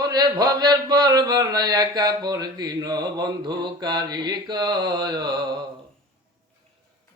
ওরে ভবের পর বানায়া কাপড় দিন বন্ধু কারিকর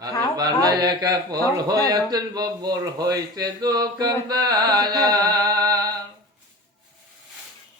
আরে বানায়া কাপড় হইয়াছেন বব্বর হইতে দোকানদার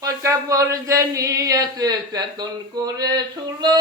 ওই কাপড় যে নিয়েছে চেতন করে শুলো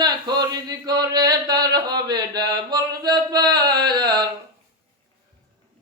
না খরিদ করে তার হবে ডাবল ব্যাপার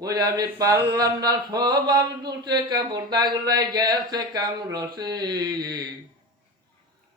ওই আমি পারলাম না সব দুটে কাপড় দাগলাই গেছে কামড়সে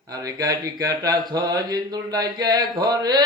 আরে গাড়ি কাটা সিন্দুর লাগে ঘরে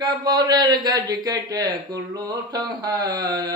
কাপড়ের গাড়ি কেটে করলো সংহার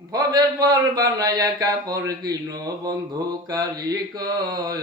ভবের পর বানায়া কাপড় দিন বন্ধু কারিকর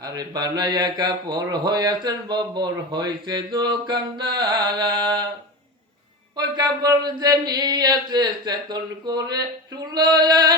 আরে বানায়া কাপড় হইয়াছেন বব্বর হইছে দোকানদার ওই কাপড় যে নিয়েছে চেতন করে শুলো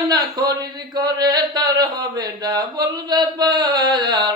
না খরিদ করে তার হবে ডাবল ব্যাপার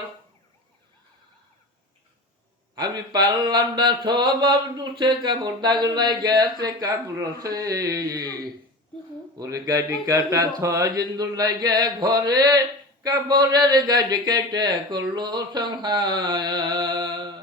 আমি পারলাম না সব দুছে কাপড় দাগলাই গেছে কাপড়সে ওরে গাড়ি কাটা সিন্দুর লাগে ঘরে কাপড়ের গাড়ি কেটে করলো সংহার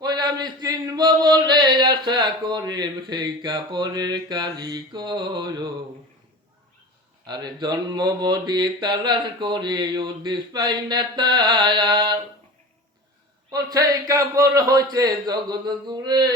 ওই আমি চিনব বলে আশা করে সেই কাপড়ের কারিগর আরে জন্মবধি তালাশ করে উদ্দেশ পাই না তার ও সেই কাপড় হচ্ছে জগৎ দূরে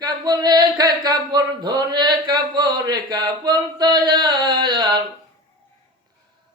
কাপড়ে খায় কাপড় ধরে কাপড়ে কাপড় তৈয়ার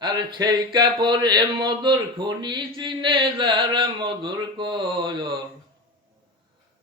আর সেই কাপড়ে মধুর খনি চিনে যারা মধুর কর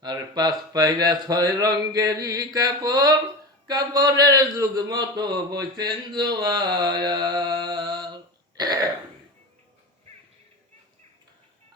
আর পাঁচ পাইরা ছয় রঙেরই কাপড় কাপড়ের যুগ মতো বইছেন জোয়ার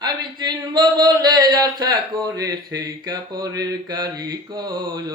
আমি চিনব বলে আশা করে সেই কাপড়ের কারিগর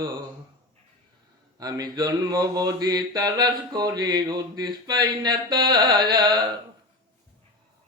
আমি জন্মবধি তালাশ করে উদ্দেশ পাই না তারা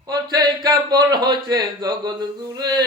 ও সেই কাপড় হচ্ছে জগৎ দূরে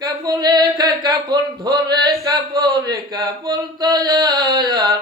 কাপড়ে খায় কাপড় ধরে কাপড়ে কাপড় তৈয়ার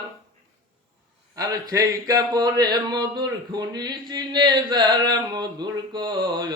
আর সেই কাপড়ে মধুর খুনি চিনে যারা মধুর কর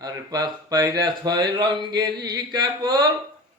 আর পাঁচ পাইরা ছয় রঙেরই কাপড়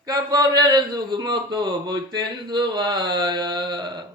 কাপড়ের যুগ মতো বইতেন জোয়ার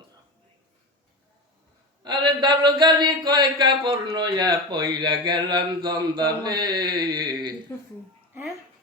আরে দারোগারি কয় কাপড় নয়া পইরা গেলাম জন্দালে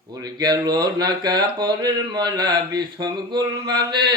ওরে গেল না কাপড়ের ময়লা বিষম গোলমালে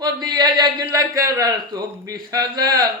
ও দিয়ে 1,24,000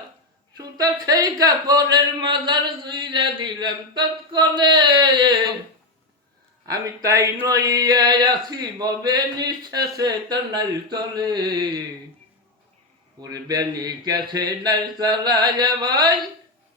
সুতা সেই কাপড়ের মাজার জুইরা দিলাম তৎকলে আমি তাই নইয়া আছি ববে নিঃশ্বাসে তার নারী তলে ওরে বেনি গেছে নারী চালায় ভাই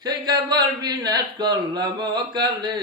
সেই কাপড় বিনাশ করলাম অকালে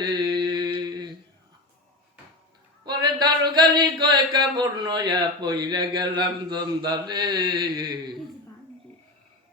ওরে দারোগারি কয় কাপড় নয়া পইরা গেলাম জন্দালে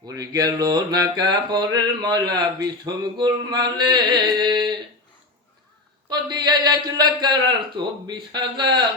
ওরে গেল না কাপড়ের ময়লা বিষম গোলমালে ও দিয়ে 1,24,000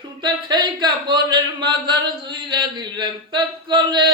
সুতা সেই কাপড়ের মাজার জুইরা দিলাম তৎকলে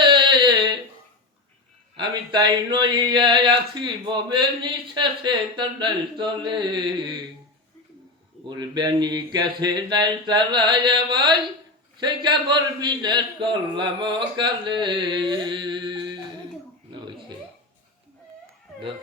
আমি তাই নইয়া আছি ববে নিঃশ্বাসে তার ডাল তলে ওরে বেনি গেছে ডাল চালায় ভাই সেই কাপড় বিনাশ করলাম অকালে